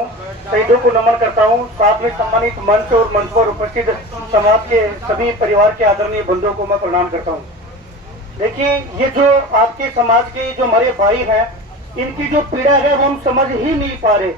हूँ, शहीदों को नमन करता हूँ। साथ में सम्मानित मंच और मंच पर उपस्थित समाज के सभी परिवार के आदरणीय बंधुओं को मैं प्रणाम करता हूँ। देखिए, ये जो आपके समाज के जो हमारे भाई हैं, इनकी जो पीड़ा है वो हम समझ ही नहीं पा रहे।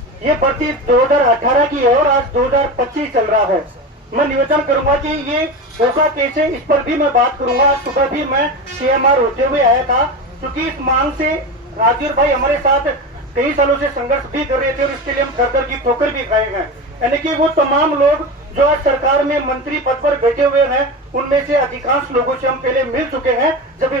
ये भर्ती 2018 की है और आज 2025 चल रहा है। मैं निवेदन करूंगा कि ये होगा कैसे, इस पर भी मैं बात करूंगा। सुबह भी मैं CMR होते हुए आया था, क्योंकि इस मांग से राजवीर भाई हमारे साथ कई सालों से संघर्ष भी कर रहे थे और इसके लिए हम घर की ठोकर भी खाए हैं। यानी कि वो तमाम लोग जो आज सरकार में मंत्री पद पर बैठे हुए हैं, उनमें से अधिकांश लोगों से हम पहले मिल चुके हैं जब ये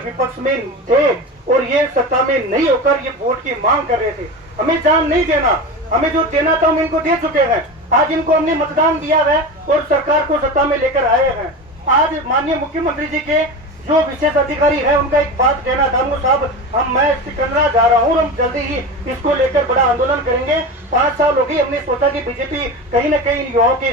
विपक्ष में थे और ये सत्ता में नहीं होकर ये वोट की मांग कर रहे थे। हमें जान नहीं देना, हमें जो देना था हम इनको दे चुके हैं। आज इनको हमने मतदान दिया है और सरकार को सत्ता में लेकर आए हैं। आज माननीय मुख्यमंत्री जी के जो विशेष अधिकारी है उनका एक बात कहना था, वो साहब मैं सिकंदरा जा रहा हूँ, हम जल्दी ही इसको लेकर बड़ा आंदोलन करेंगे। 5 साल हो गई, हमने सोचा कि बीजेपी कहीं न कहीं युवाओं के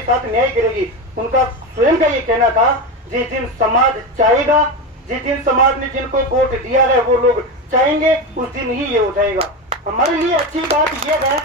साथ न्याय करेगी। उनका स्वयं का ये कहना था, जिस दिन समाज चाहेगा, जिस दिन समाज ने जिनको वोट दिया है वो लोग चाहेंगे, उस दिन ही ये हो जाएगा। हमारे लिए अच्छी बात यह है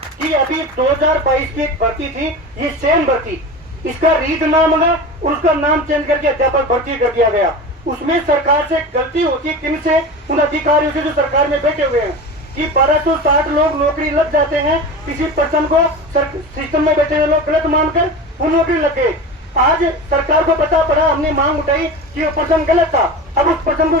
कि अभी 2022 की एक भर्ती थी, ये सेम भर्ती, इसका रीत नाम है, उसका नाम चेंज करके अध्यापक भर्ती कर दिया गया। उसमें सरकार से गलती होती है, किन से? उन अधिकारियों से जो सरकार में बैठे हुए हैं कि 1260 लोग नौकरी लग जाते हैं, किसी पर्सन को सिस्टम में बैठे हुए लोग गलत मानकर वो नौकरी लग गए। आज सरकार को पता पड़ा, हमने मांग उठाई कि वो पर्सन गलत था, अब उस पर्सन को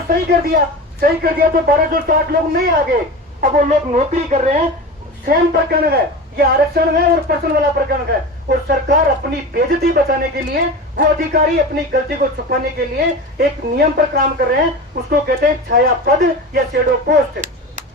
सही कर दिया तो 1260 लोग नहीं आ गए, अब वो लोग नौकरी कर रहे हैं। सेम प्रकरण है, ये आरक्षण है और पर्सन वाला प्रकरण है। और सरकार अपनी बेइज्जती बचाने के लिए, वो अधिकारी अपनी गलती को छुपाने के लिए एक नियम पर काम कर रहे हैं, उसको कहते हैं छाया पद या शेडो पोस्ट।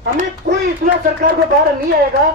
हमें कोई इतना सरकार को बाहर नहीं आएगा।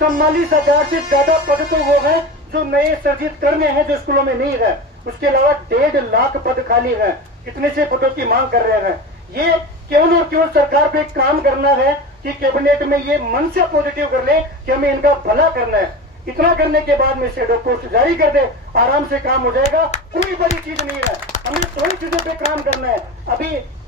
44,000 से ज्यादा पद तो वो है जो नए सर्जित करने हैं, जो स्कूलों में नहीं है। उसके अलावा 1.5 लाख पद खाली है। कितने से पदों की मांग कर रहे हैं? ये केवल और केवल सरकार को एक काम करना है कि कैबिनेट में ये मन से पॉजिटिव कर ले कि हमें इनका भला करना है। इतना करने के बाद में शेडो पोस्ट जारी कर दे, आराम से काम हो जाएगा। कोई बड़ी चीज नहीं है, हमें थोड़ी चीजों पे काम करना है। अभी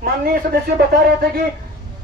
माननीय सदस्य बता रहे थे कि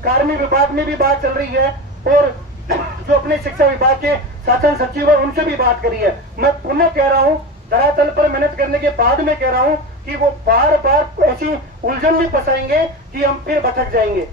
कार्मिक विभाग में भी बात चल रही है और जो अपने शिक्षा विभाग के शासन सचिव है उनसे भी बात करी है। मैं पुनः कह रहा हूँ, धरातल पर मेहनत करने के बाद में कह रहा हूँ कि वो बार बार ऐसी उलझन में फंसाएंगे कि हम फिर भटक जाएंगे।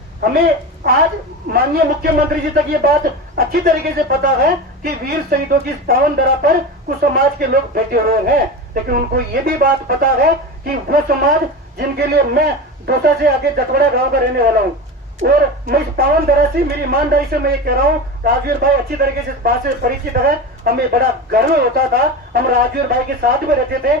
हमें आज माननीय मुख्यमंत्री जी तक ये बात अच्छी तरीके से पता है कि वीर शहीदों की पावन धरा पर कुछ समाज के लोग बैठे हुए हैं, लेकिन उनको ये भी बात पता है कि वो समाज जिनके लिए मैं दौसा से आगे जटवाड़ा गांव का रहने वाला हूँ और मैं इस पावन धरा से, मेरी ईमानदारी से मैं ये कह रहा हूँ, राजवीर भाई अच्छी तरीके से इस बात से परिचित है। हमें बड़ा गर्व होता था, हम राजवीर भाई के साथ में रहते थे।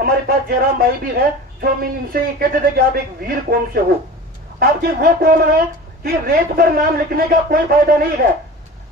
हमारे पास जयराम भाई भी है जो इनसे ये कहते थे कि आप एक वीर कौम से हो। आपकी वो कौम है कि रेत पर नाम लिखने का कोई फायदा नहीं है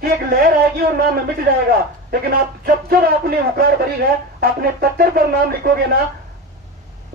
कि एक लहर आएगी और नाम मिट जाएगा, लेकिन आप जब आपने हुकार भरी है, अपने पत्थर पर नाम लिखोगे ना,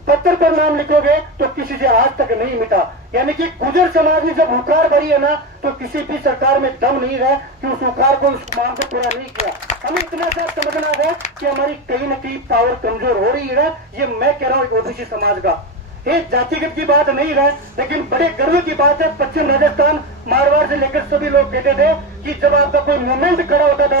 पत्थर पर नाम लिखोगे तो किसी से आज तक नहीं मिटा। यानी कि गुर्जर समाज ने जब हुकार भरी है ना, तो किसी भी सरकार में दम नहीं है कि उस हुकार को, उस मांग को पूरा नहीं किया। हमें इतना सा समझना है कि हमारी कहीं न कहीं पावर कमजोर हो रही है। ये मैं कह रहा हूँ ओबीसी समाज का, ये जातिगत की बात नहीं है, लेकिन बड़े गर्व की बात है। पश्चिम राजस्थान, मारवाड़ से लेकर सभी लोग कहते थे कि जब आपका कोई मूवमेंट खड़ा होता था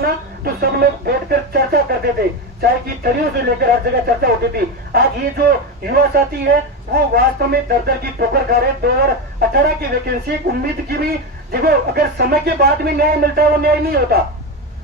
ना, तो सब लोग बैठकर चर्चा करते थे, चाय की थड़ियों से लेकर हर जगह चर्चा होती थी। आज ये जो युवा साथी है वो वास्तव में दर की ठोकर खा रहे। 2018 की वैकेंसी उम्मीद की भी, देखो अगर समय के बाद भी न्याय मिलता है वो न्याय नहीं होता।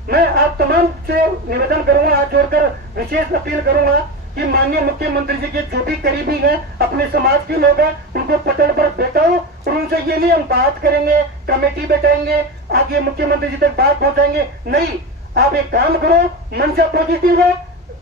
मैं आप तमाम से निवेदन करूंगा, हाथ जोड़कर विशेष अपील करूंगा कि माननीय मुख्यमंत्री जी के जो भी करीबी हैं, अपने समाज के लोग हैं, उनको पटल पर बैठाओ और उनसे ये नहीं हम बात करेंगे, कमेटी बैठाएंगे, आगे मुख्यमंत्री जी तक बात पहुंचाएंगे। नहीं, आप एक काम करो, मन से पॉजिटिव है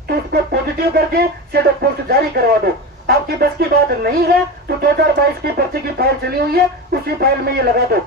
तो उसको पॉजिटिव करके शेडो पोस्ट जारी करवा दो। आपकी बस की बात नहीं है तो 2022 की भर्ती की फाइल चली हुई है, उसी फाइल में ये लगा दो।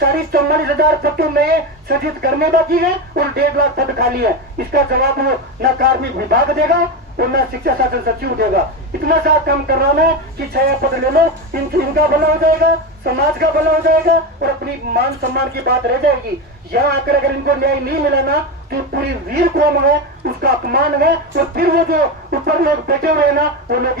44,000 पद तो नए सृजित करने बाकी है और 1.5 लाख पद खाली है। इसका जवाब वो न कार्मिक विभाग देगा और न शिक्षा शासन सचिव देगा। इतना सा काम कर रहा मैं कि 6 पद ले लो, इनका भला हो जाएगा, समाज का भला हो जाएगा और अपनी मान सम्मान की बात रह जाएगी। यहाँ आकर अगर इनको न्याय नहीं मिला ना, तो पूरी वीर कौम है उसका अपमान है। और फिर वो जो ऊपर लोग बैठे हुए ना, वो लोग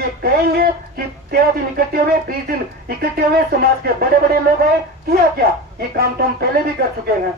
ये कहेंगे कि 13 दिन इकट्ठे हुए, 20 दिन इकट्ठे हुए, समाज के बड़े बड़े लोग आए, किया क्या? ये काम तो हम पहले भी कर चुके हैं।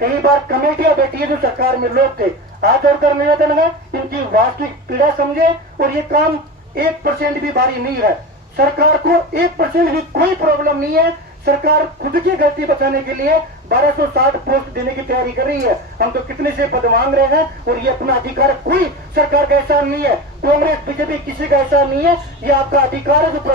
कई बार कमेटियां बैठी है जो सरकार में लोग थे, हाथ जोड़कर निवेदन है, इनकी वास्तविक पीड़ा समझे और ये काम 1% भी भारी नहीं है। सरकार को 1% भी कोई प्रॉब्लम नहीं है। सरकार खुद की गलती बचाने के लिए 1260 पोस्ट देने की तैयारी कर रही है। हम तो कितने से पद मांग रहे हैं और ये अपना अधिकार, कोई सरकार का एहसान नहीं है, कांग्रेस बीजेपी किसी का एहसान नहीं है, ये आपका अधिकार है जो पूरा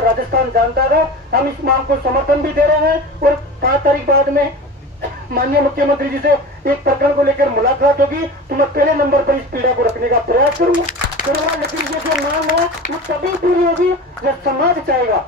राजस्थान जानता है। हम इस मांग को समर्थन भी दे रहे हैं और 5 तारीख बाद में माननीय मुख्यमंत्री जी से एक प्रकरण को लेकर मुलाकात होगी, तो मैं पहले नंबर पर इस पीड़ा को रखने का प्रयास करूंगा। लेकिन ये जो मांग है वो तभी पूरी होगी जब समाज चाहेगा।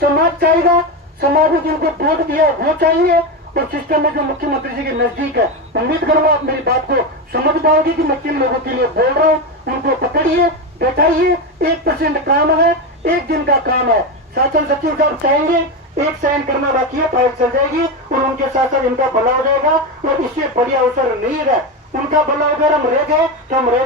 समाज चाहेगा, समाज ने जिनको वोट दिया वो चाहिए और सिस्टम में जो मुख्यमंत्री जी के नजदीक है। उम्मीद करूंगा आप मेरी बात को समझ पाओगे कि मैं किन लोगों के लिए बोल रहा हूँ। उनको पकड़िए, बैठाइए, 1% काम है, 1 दिन का काम है। शासन सचिव साहब चाहेंगे, एक साइन करना बाकी है, फाइल चल जाएगी और उनके साथ साथ इनका भला हो जाएगा और इससे बढ़िया अवसर नहीं है। उनका भला अगर हम रह गए तो हम रह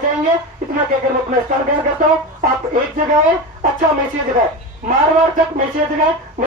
जाएंगे। इतना कहकर मैं अपना स्थान बयान करता हूँ। आप एक जगह है, अच्छा मैसेज है, मारवाड़ तक मैसेज है।